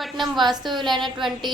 పట్నం వాస్తవులైనటువంటి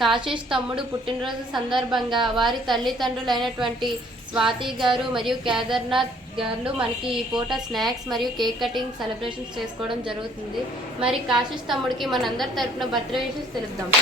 కాశీష్ తమ్ముడు పుట్టినరోజు సందర్భంగా వారి తల్లిదండ్రులైనటువంటి స్వాతి గారు మరియు కేదార్నాథ్ గారు మనకి ఈ పూట స్నాక్స్ మరియు కేక్ కటింగ్ సెలబ్రేషన్స్ చేసుకోవడం జరుగుతుంది. మరి కాశీష్ తమ్ముడికి మనందరి తరపున బర్త్డే విషెస్ తెలుపుదాం.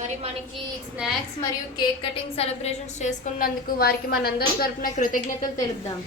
మరి మనకి స్నాక్స్ మరియు కేక్ కటింగ్ సెలబ్రేషన్స్ చేసుకున్నందుకు వారికి మనందరి తరపున కృతజ్ఞతలు తెలుపుదాం.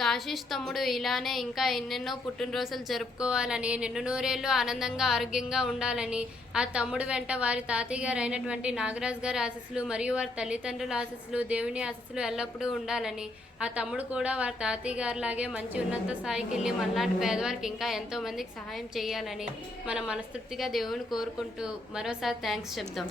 కాశీష్ తమ్ముడు ఇలానే ఇంకా ఎన్నెన్నో పుట్టినరోజులు జరుపుకోవాలని, నిన్ను నూరేళ్ళు ఆనందంగా ఆరోగ్యంగా ఉండాలని, ఆ తమ్ముడు వెంట వారి తాతయ్య గారు అయినటువంటి నాగరాజు గారి ఆశీస్సులు మరియు వారి తల్లిదండ్రుల ఆశీస్సులు, దేవుని ఆశీస్సులు ఎల్లప్పుడూ ఉండాలని, ఆ తమ్ముడు కూడా వారి తాతయ్య గారి లాగే మంచి ఉన్నత స్థాయికి వెళ్ళి మనలాంటి పేదవారికి ఇంకా ఎంతో మందికి సహాయం చేయాలని మన మనస్తృప్తిగా దేవుని కోరుకుంటూ మరోసారి థ్యాంక్స్ చెప్దాం.